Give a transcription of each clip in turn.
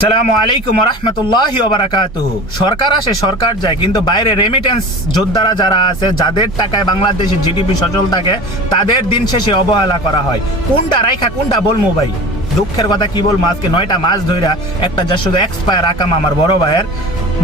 আসসালামু আলাইকুম রহমতুল্লাহি ওয়া বারাকাতুহু। সরকার আসে সরকার যায়, কিন্তু বাইরে রেমিটেন্স যোদ্ধারা যারা আছে, যাদের টাকায় বাংলাদেশের জিডিপি সচল থাকে, তাদের দিন শেষে অবহেলা করা হয়। কোনটা রাইখা কোনটা বলবো ভাই? দুঃখের কথা কি বলবো, আজকে 9টা মাস ধইরা একটা যা শুধু এক্সপায়ার আকাম আমার বড় ভাইয়ের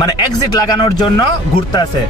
মানে এক্সিট লাগানোর জন্য ঘুরতে আছে।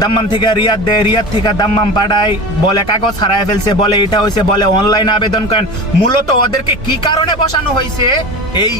দাম্মাম থেকে রিয়াদ দেয়, রিয়াদ থেকে দাম্মাম পাঠায়, বলে কাগজ হারায় ফেলছে, বলে এটা হয়েছে, বলে অনলাইনে আবেদন করেন। মূলত ওদেরকে কি কারণে বসানো হয়েছে এই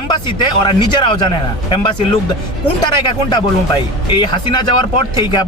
এম্বাসিতে ওরা নিজেরাও জানে না। এম্বাসির লোক কোনটা রাইখা কোনটা বলবো ভাই? এই হাসিনা যাওয়ার পর থেকে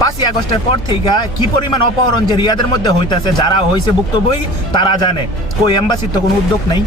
5ই আগস্টের পর থেকে কি পরিমাণ অপহরণ যে রিয়াদের মধ্যে হইতাছে, যারা হয়েছে ভুক্তভোগী তারা জানে। কই এম্বাসির তো কোনো উদ্যোগ নাই,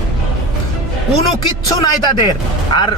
কোনো কিচ্ছু নাই তাদের। আর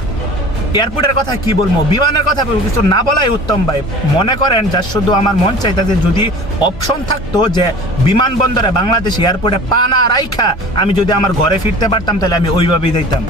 এয়ারপোর্টের কথা কি বলবো, বিমানের কথা বলবো, কিছু না বলাই উত্তম ভাই। মনে করেন যা শুধু আমার মন চাইতেছে যদি অপশন থাকতো যে বিমানবন্দরে বাংলাদেশ এয়ারপোর্টে পা না রাইখা আমি যদি আমার ঘরে ফিরতে পারতাম, তাহলে আমি ওইভাবেই দিতাম।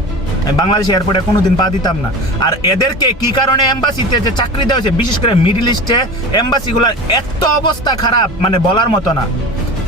বাংলাদেশ এয়ারপোর্টে কোনোদিন পা দিতাম না। আর এদেরকে কি কারণে এম্বাসিতে যে চাকরি দেওয়া হয়েছে, বিশেষ করে মিডল ইস্টে এম্বাসিগুলোর এত অবস্থা খারাপ মানে বলার মতো না।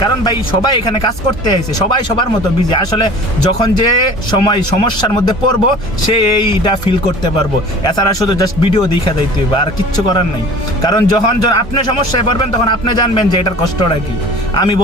কারণ ভাই সবাই এখানে কাজ করতে এসে, সবাই সবার মতো বিজি। আসলে যখন যে সময় সমস্যার মধ্যে পড়বো সে এইটা ফিল করতে পারবো। এছাড়া শুধু জাস্ট ভিডিও দেখা দিতে হবে, আর কিচ্ছু করার নাই। কারণ যখন আপনি সমস্যায় পড়বেন তখন আপনি জানবেন যে এটার কষ্টটা কি। আমি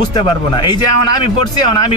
বুঝতে পারবো না। এই যে এখন আমি পড়ছি, এখন আমি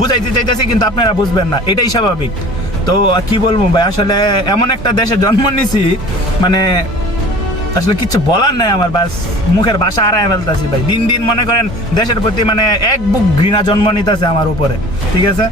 বুঝাইতে চাইতেছি, কিন্তু আপনারা বুঝবেন না, এটাই স্বাভাবিক। তো কি বলবো ভাই, আসলে এমন একটা দেশে জন্ম নিছি, মানে আসলে কিছু বলার নাই আমার। বাস মুখের ভাষা হারায় ফেলতেছি ভাই। দিন দিন মনে করেন দেশের প্রতি মানে এক বুক ঘৃণা জন্ম নিতেছে আমার উপরে। ঠিক আছে।